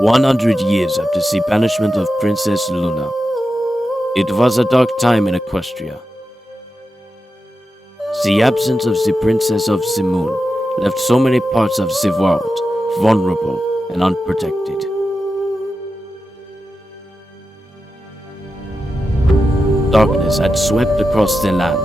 100 years after the banishment of Princess Luna. It was a dark time in Equestria. The absence of the Princess of the Moon left so many parts of the world vulnerable and unprotected. Darkness had swept across the land,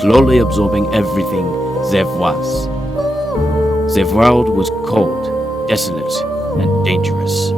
slowly absorbing everything there was. The world was cold, desolate, and dangerous.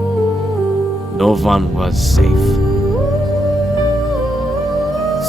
No one was safe.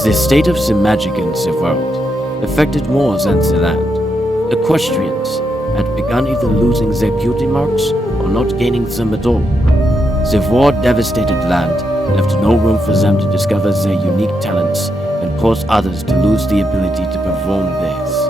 The state of the magic in the world affected more than the land. Equestrians had begun either losing their beauty marks or not gaining them at all. The war-devastated land left no room for them to discover their unique talents and caused others to lose the ability to perform theirs.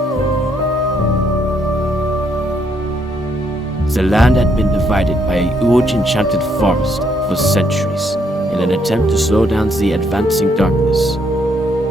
The land had been divided by a huge enchanted forest for centuries in an attempt to slow down the advancing darkness.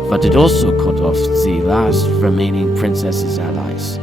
But it also cut off the last remaining princess's allies,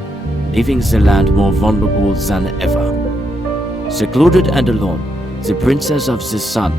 leaving the land more vulnerable than ever. Secluded and alone, the Princess of the Sun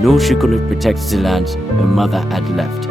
knew she couldn't protect the land her mother had left.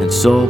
And so,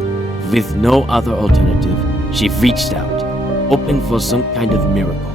with no other alternative, she reached out, hoping for some kind of miracle,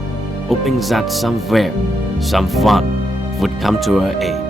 hoping that somewhere, someone would come to her aid.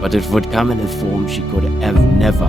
But it would come in a form she could have never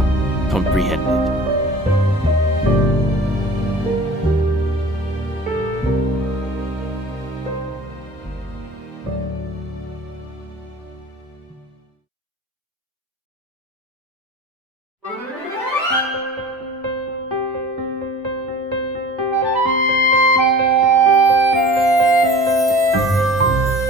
comprehended.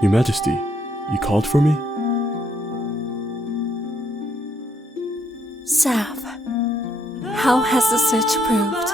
Your Majesty, you called for me? Sav, how has the search proved?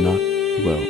Not well.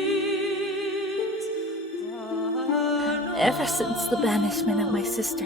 Ever since the banishment of my sister,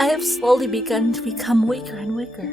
I have slowly begun to become weaker and weaker.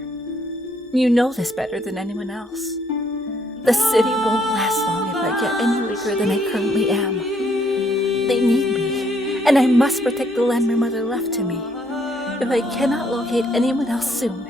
You know this better than anyone else. The city won't last long if I get any weaker than I currently am. They need me, and I must protect the land my mother left to me. If I cannot locate anyone else soon,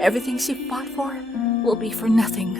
everything she fought for will be for nothing.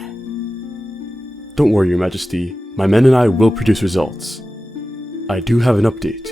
Don't worry, Your Majesty. My men and I will produce results. I do have an update.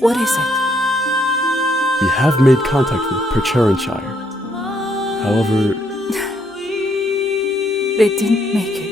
What is it? We have made contact with Percheronshire. However, They didn't make it.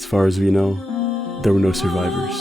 as far as we know, there were no survivors.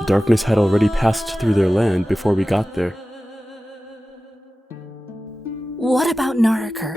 The darkness had already passed through their land before we got there. What about Naraka?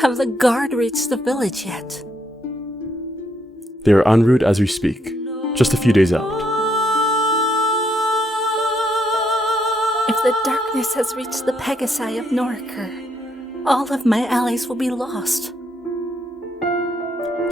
Have the guard reached the village yet? They are en route as we speak, just a few days out. If the darkness has reached the Pegasi of Naraka, all of my allies will be lost.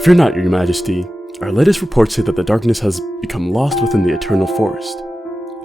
Fear not, Your Majesty. Our latest reports say that the darkness has become lost within the Eternal Forest.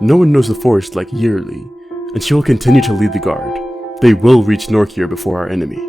No one knows the forest like Yearly, and she will continue to lead the guard. They will reach Norkir before our enemy.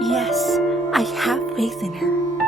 Yes, I have faith in her.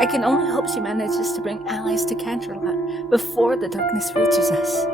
I can only hope she manages to bring allies to Canterlot before the darkness reaches us.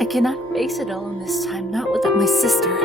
I cannot face it alone this time, not without my sister.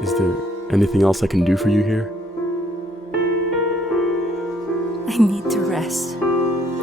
Is there anything else I can do for you here? I need to rest.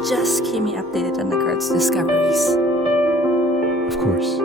Just keep me updated on the guard's discoveries. Of course.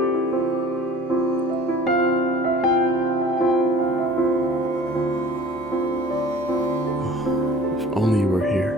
If only you were here.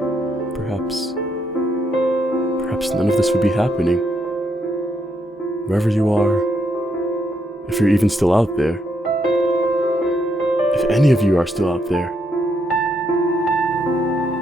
Perhaps none of this would be happening. Wherever you are, if you're even still out there, if any of you are still out there,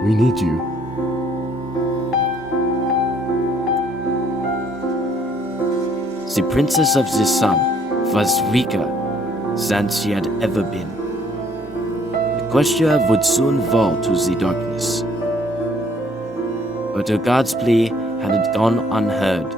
we need you. The princess of the sun was weaker than she had ever been. Equestria would soon fall to the darkness. But her god's plea hadn't gone unheard.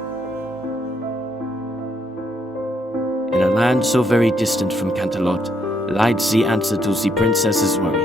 In a land so very distant from Canterlot lied the answer to the princess's worry,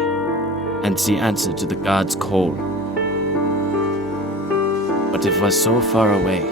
and the answer to the god's call. But it was so far away.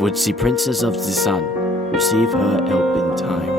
Would the princess of the sun receive her help in time?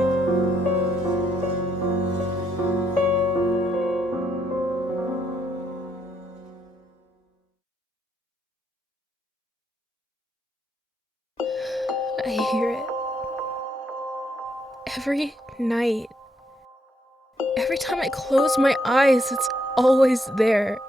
I hear it. Every night. Every time I close my eyes, it's always there.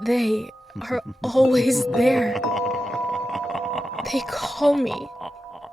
They are always there. They call me.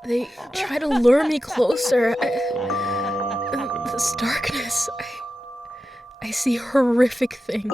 They try to lure me closer. This darkness, I see horrific things.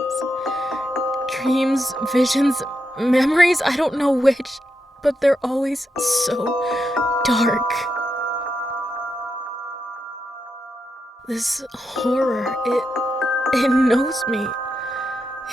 Dreams, visions, memories, I don't know which, but they're always so dark. This horror, it knows me.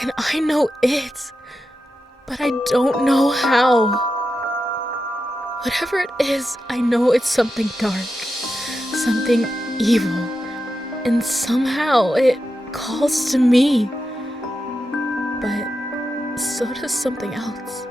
And I know it. But I don't know how. Whatever it is, I know it's something dark. Something evil. And somehow it calls to me. But so does something else.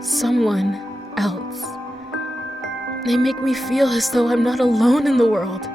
Someone else. They make me feel as though I'm not alone in the world.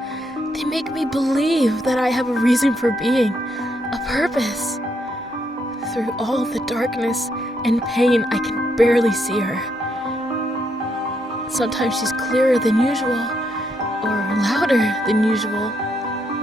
They make me believe that I have a reason for being, a purpose. Through all the darkness and pain, I can barely see her. Sometimes she's clearer than usual, or louder than usual,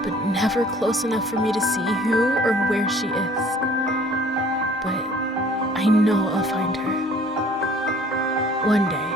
but never close enough for me to see who or where she is. But I know I'll find her. One day.